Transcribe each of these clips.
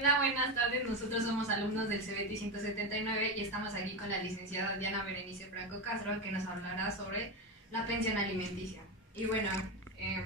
Hola, buenas tardes. Nosotros somos alumnos del CBT 179 y estamos aquí con la licenciada Diana Berenice Franco Castro, que nos hablará sobre la pensión alimenticia. Y bueno, eh,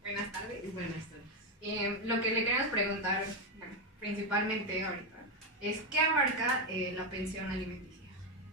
buenas tardes. Buenas tardes. Lo que le queremos preguntar, bueno, principalmente ahorita, es ¿qué abarca la pensión alimenticia?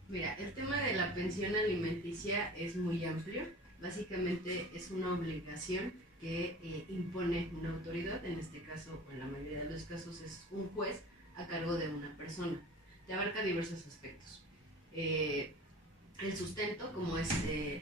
Mira, el tema de la pensión alimenticia es muy amplio. Básicamente es una obligación que impone una autoridad, en este caso, o en la mayoría de los casos, es un juez a cargo de una persona. Te abarca diversos aspectos. El sustento, como es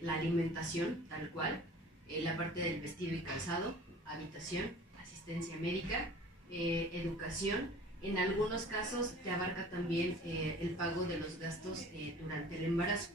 la alimentación, tal cual, la parte del vestido y calzado, habitación, asistencia médica, educación. En algunos casos te abarca también el pago de los gastos durante el embarazo.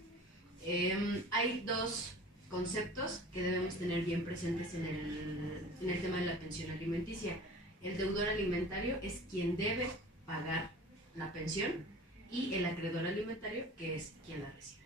Hay dos conceptos que debemos tener bien presentes en el tema de la pensión alimenticia. El deudor alimentario es quien debe pagar la pensión y el acreedor alimentario, que es quien la recibe.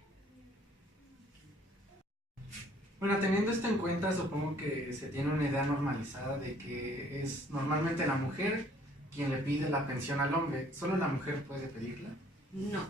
Bueno, teniendo esto en cuenta, supongo que se tiene una idea normalizada de que es normalmente la mujer quien le pide la pensión al hombre. ¿Solo la mujer puede pedirla? No.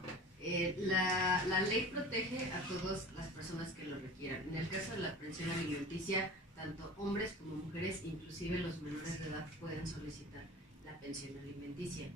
La ley protege a todas las personas que lo requieran. En el caso de la pensión alimenticia, tanto hombres como mujeres, inclusive los menores de edad, pueden solicitar la pensión alimenticia.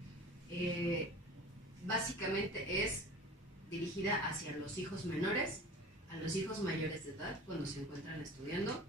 Básicamente es dirigida hacia los hijos menores, a los hijos mayores de edad cuando se encuentran estudiando,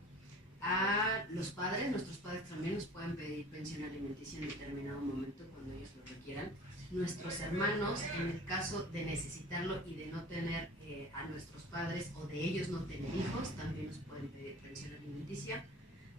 a los padres. Nuestros padres también nos pueden pedir pensión alimenticia en determinado momento cuando ellos lo requieran. Nuestros hermanos, en el caso de necesitarlo y de no tener a nuestros padres o de ellos no tener hijos, también nos pueden pedir pensión alimenticia.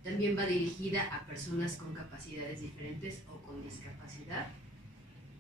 También va dirigida a personas con capacidades diferentes o con discapacidad.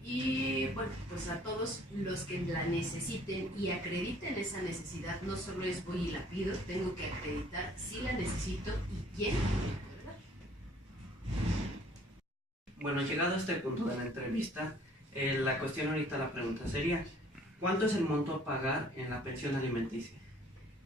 Y bueno, pues a todos los que la necesiten y acrediten esa necesidad, no solo es voy y la pido, tengo que acreditar si la necesito y quién me puede dar. Bueno, llegado a este punto de la entrevista, la cuestión ahorita, la pregunta sería, ¿cuánto es el monto a pagar en la pensión alimenticia?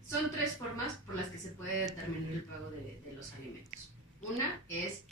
Son tres formas por las que se puede determinar el pago de los alimentos. Una es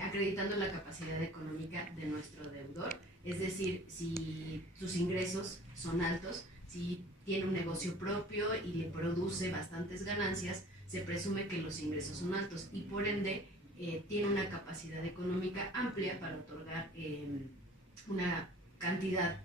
acreditando la capacidad económica de nuestro deudor, es decir, si sus ingresos son altos, si tiene un negocio propio y le produce bastantes ganancias, se presume que los ingresos son altos y por ende tiene una capacidad económica amplia para otorgar una cantidad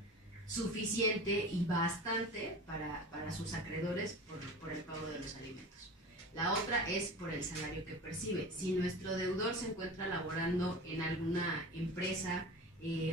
suficiente y bastante para sus acreedores por el pago de los alimentos. La otra es por el salario que percibe. Si nuestro deudor se encuentra laborando en alguna empresa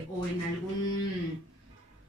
o en algún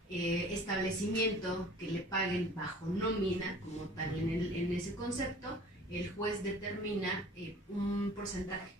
establecimiento que le paguen bajo nómina, como tal en ese concepto, el juez determina un porcentaje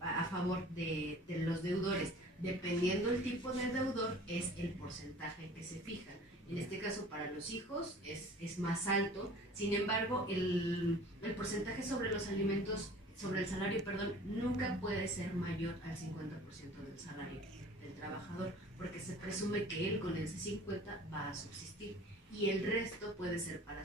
a favor de los deudores. Dependiendo el tipo de deudor, es el porcentaje que se fija. En este caso, para los hijos es más alto. Sin embargo, el porcentaje sobre los alimentos, sobre el salario, nunca puede ser mayor al 50% del salario del trabajador, porque se presume que él con ese 50 va a subsistir y el resto puede ser para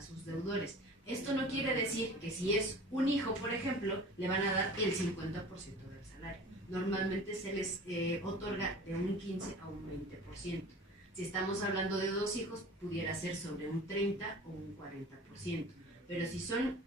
sus deudores. Esto no quiere decir que si es un hijo, por ejemplo, le van a dar el 50% del salario. Normalmente se les otorga de un 15 a un 20%. Si estamos hablando de dos hijos, pudiera ser sobre un 30 o un 40%. Pero si son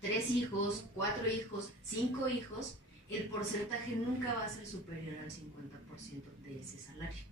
3 hijos, 4 hijos, 5 hijos, el porcentaje nunca va a ser superior al 50% de ese salario,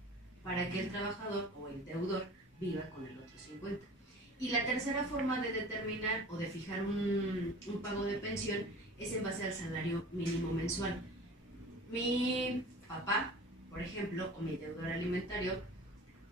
para que el trabajador o el deudor viva con el otro 50%. Y la tercera forma de determinar o de fijar un pago de pensión es en base al salario mínimo mensual. Mi papá, por ejemplo, o mi deudor alimentario,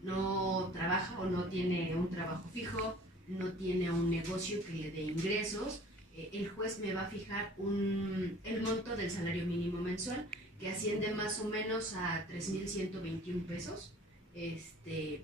no trabaja o no tiene un trabajo fijo, no tiene un negocio que le dé ingresos. El juez me va a fijar el monto del salario mínimo mensual, que asciende más o menos a 3,121 pesos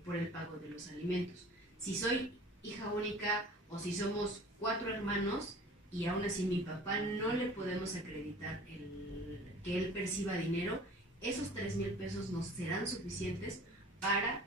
por el pago de los alimentos. Si soy hija única o si somos 4 hermanos y aún así mi papá no le podemos acreditar que él perciba dinero, esos 3,000 pesos nos serán suficientes para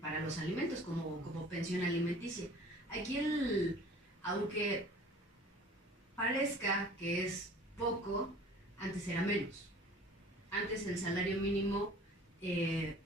para los alimentos como pensión alimenticia. Aquí aunque parezca que es poco, antes era menos. Antes el salario mínimo era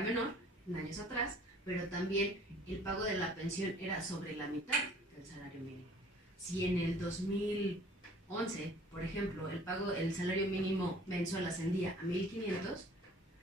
menor, en años atrás, pero también el pago de la pensión era sobre la mitad del salario mínimo. Si en el 2011, por ejemplo, el salario mínimo mensual ascendía a 1.500,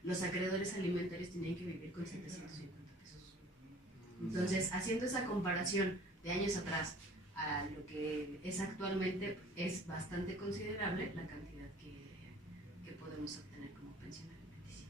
los acreedores alimentarios tenían que vivir con 750 pesos. Entonces, haciendo esa comparación de años atrás a lo que es actualmente, es bastante considerable la cantidad que podemos obtener como pensión alimenticia.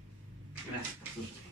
Gracias por tu respuesta.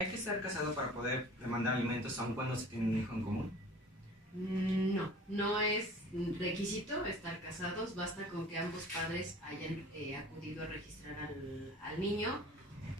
¿Hay que estar casado para poder demandar alimentos aun cuando se tiene un hijo en común? No es requisito estar casados, basta con que ambos padres hayan acudido a registrar al niño,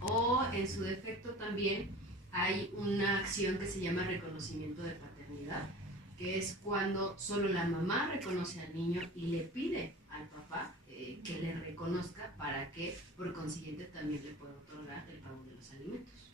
o en su defecto también hay una acción que se llama reconocimiento de paternidad, que es cuando solo la mamá reconoce al niño y le pide al papá que le reconozca para que por consiguiente también le pueda otorgar el pago de los alimentos.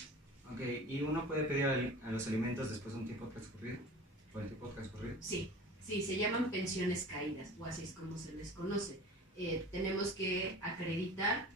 Ok, ¿y uno puede pedir a los alimentos después de un tiempo transcurrido? ¿Por el tiempo transcurrido? Sí, se llaman pensiones caídas, o así es como se les conoce. Tenemos que acreditar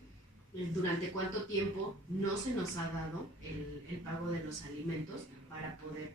durante cuánto tiempo no se nos ha dado el pago de los alimentos para poder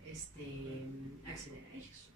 acceder a ellos.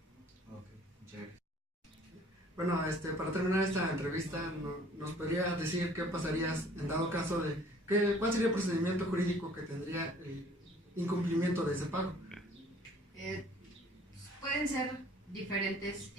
Ok, muchas gracias. Bueno, para terminar esta entrevista, ¿nos podría decir qué pasarías en dado caso de cuál sería el procedimiento jurídico que tendría el incumplimiento de ese pago? Pueden ser diferentes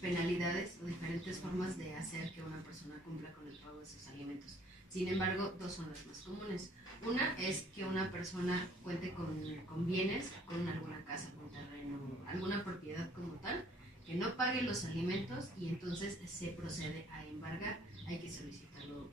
penalidades o diferentes formas de hacer que una persona cumpla con el pago de sus alimentos. Sin embargo, dos son las más comunes. Una es que una persona cuente con bienes, con alguna casa, algún terreno, alguna propiedad como tal, que no pague los alimentos y entonces se procede a embargar. Hay que solicitarlo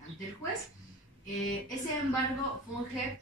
ante el juez. Ese embargo funge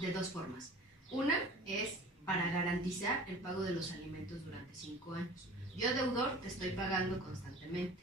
de dos formas. Una es para garantizar el pago de los alimentos durante 5 años. Yo, deudor, te estoy pagando constantemente,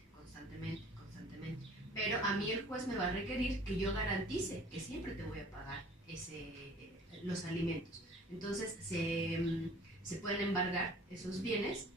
pero a mí el juez me va a requerir que yo garantice que siempre te voy a pagar los alimentos. Entonces se pueden embargar esos bienes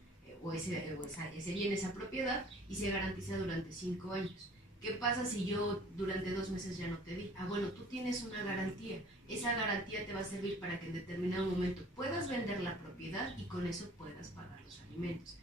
ese bien, esa propiedad, y se garantiza durante 5 años. ¿Qué pasa si yo durante 2 meses ya no te di? Bueno, tú tienes una garantía. Esa garantía te va a servir para que en determinado momento puedas vender la propiedad y con eso puedas pagar los alimentos.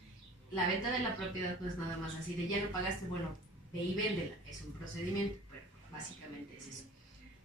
La venta de la propiedad no es nada más así de ya no pagaste, bueno, ve y véndela. Es un procedimiento, pero básicamente es eso.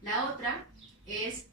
La otra es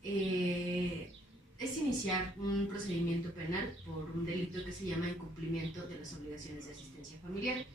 iniciar un procedimiento penal por un delito que se llama incumplimiento de las obligaciones de asistencia familiar.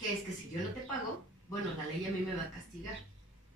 Que es que si yo no te pago, bueno, la ley a mí me va a castigar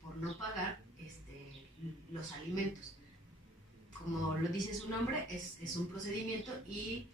por no pagar los alimentos. Como lo dice su nombre, es un procedimiento y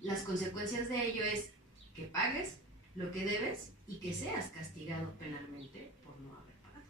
las consecuencias de ello es que pagues lo que debes y que seas castigado penalmente por no haber pagado.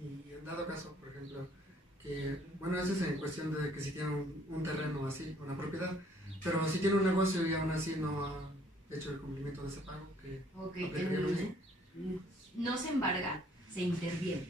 Y en dado caso, por ejemplo, eso es en cuestión de que si tiene un terreno así, una propiedad, pero si tiene un negocio y aún así no ha hecho el cumplimiento de ese pago, no se embarga, se interviene.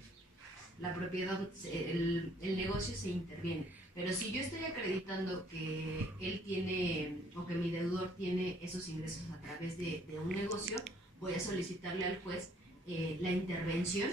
La propiedad, el negocio se interviene. Pero si yo estoy acreditando que él tiene, o que mi deudor tiene esos ingresos a través de un negocio, voy a solicitarle al juez la intervención.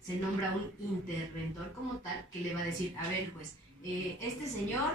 Se nombra un interventor como tal, que le va a decir, a ver, juez, este señor,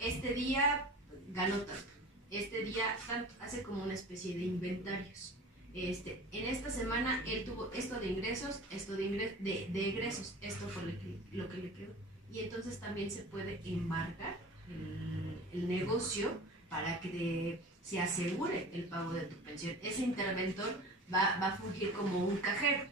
este día ganó tanto, este día tanto, hace como una especie de inventarios. En esta semana él tuvo esto de ingresos, esto de egresos, esto fue lo que le quedó. Y entonces también se puede embargar el negocio para que se asegure el pago de tu pensión. Ese interventor va a fungir como un cajero.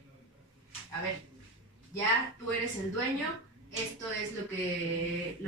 A ver, ya tú eres el dueño, esto es lo que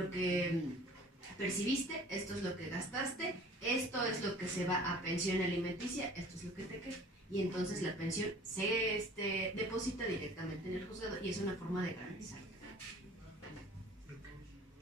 percibiste, esto es lo que gastaste, esto es lo que se va a pensión alimenticia, esto es lo que te queda. Y entonces la pensión se deposita directamente en el juzgado y es una forma de garantizar.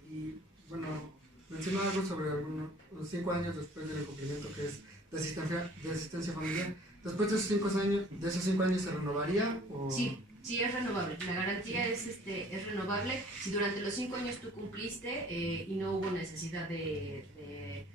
Y bueno, mencionó algo sobre unos 5 años después del incumplimiento que es de asistencia familiar. Después de esos 5 años ¿se renovaría? ¿O? Sí, es renovable. La garantía es renovable. Si durante los 5 años tú cumpliste y no hubo necesidad de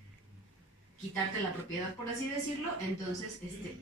quitarte la propiedad, por así decirlo, entonces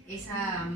esa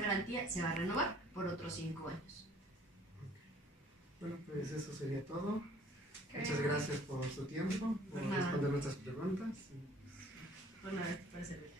garantía se va a renovar por otros 5 años. Bueno, pues eso sería todo. Ok. Muchas gracias por su tiempo, por Por nada. responder nuestras preguntas. Por nada, para servir.